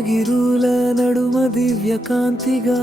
శైలగిరుల నడుమ దివ్యకాంతిగా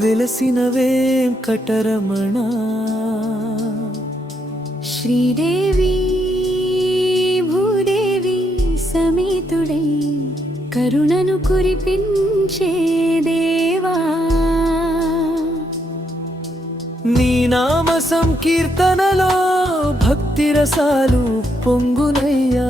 వెలసిన వెంకటరమణ శ్రీదేవి భూదేవి సమేతుడై కరుణను కురిపించే దేవా, నీ నామ సంకీర్తనలో భక్తి రసాలు పొంగునయ్యా.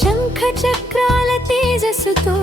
శంఖ చక్రాల తేజస్సుతో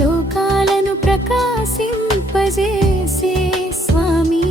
లోకాలను ప్రకాశింపజేసే స్వామి,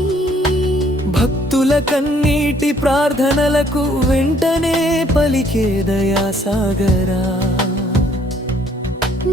భక్తుల కన్నీటి ప్రార్థనలకు వెంటనే పలికే దయాసాగరా.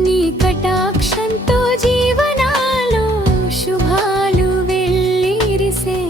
నీ కటాక్షంతో జీవనాలు శుభాలు వెల్లిరిసే,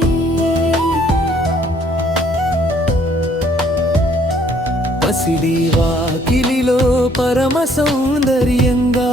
పసిడి వాకిలిలో పరమ సౌందర్యంగా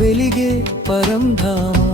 వెలిగే పరంధామా,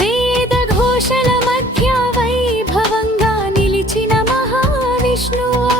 వేద ఘోషల మధ్య వైభవంగా నిలిచిన మహావిష్ణువా,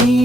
నీ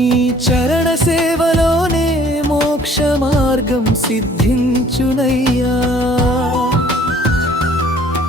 చరణ సేవలోనే మోక్ష మార్గం సిద్ధించునయ్యా.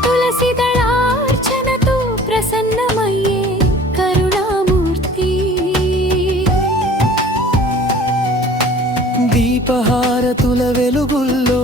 తులసి దళార్చనతో ప్రసన్నమయ్యే కరుణామూర్తి, దీపహారతుల వెలుగుల్లో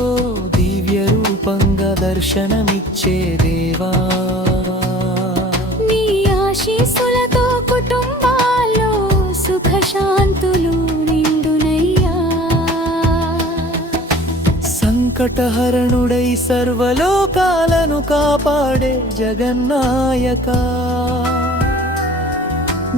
దివ్య రూపంగా దర్శనమిచ్చే దేవా, నీ ఆశీస్సులతో కుటుంబాల్లో సుఖశాంతులు నిండునయ్యా. సంకటహరణుడై సర్వలోకాలను కాపాడే జగన్నాయకా,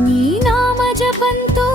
నీ నామ జపంతో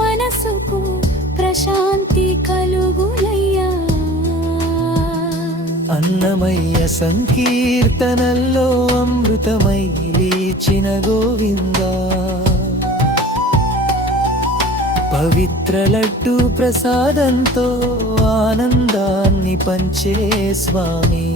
మనసుకు ప్రశాంతి కలుగునయ్యా. అన్నమయ్య సంకీర్తనల్లో అమృతమై లేచిన గోవిందా, పవిత్ర లడ్డు ప్రసాదంతో ఆనందాన్ని పంచే స్వామి,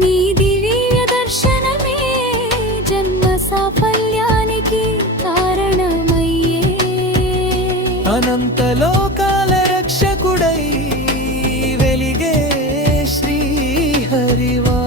నీ దివ్య దర్శనమే జన్మ సాఫల్యానికి కారణమయ్యే, అనంత లోకాల రక్షకుడై వెలిగే శ్రీహరివా.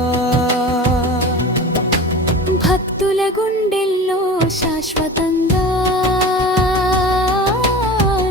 భక్తుల గుండెల్లో శాశ్వతంగా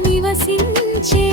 నివసించే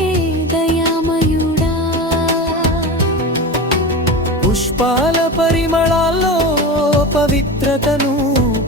దయామయుడా, పుష్పాల పరిమళాల్లో పవిత్రతను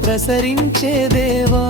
ప్రసరించే దేవా,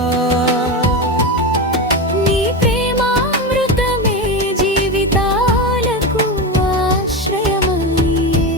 నీ ప్రేమామృతమే జీవితాలకు ఆశ్రయమయ్యే,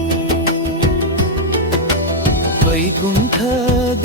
వైకుంఠ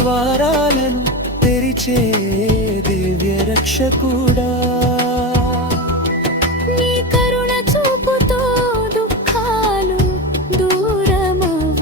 ద్వారాలను తెరిచే దివ్య రక్షకుడా, నీ కరుణ చూపుతో దుఃఖాలు దూరమవునయ్యా.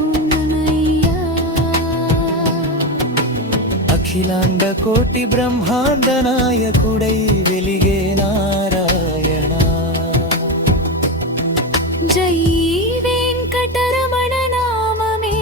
అఖిలాండ కోటి బ్రహ్మాండ నాయకుడై వెలిగే నారాయణ. జై వెంకటరమణ నామమే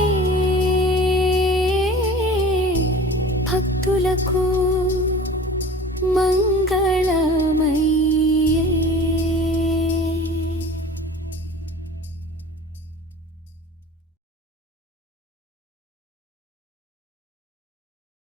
భక్తులకు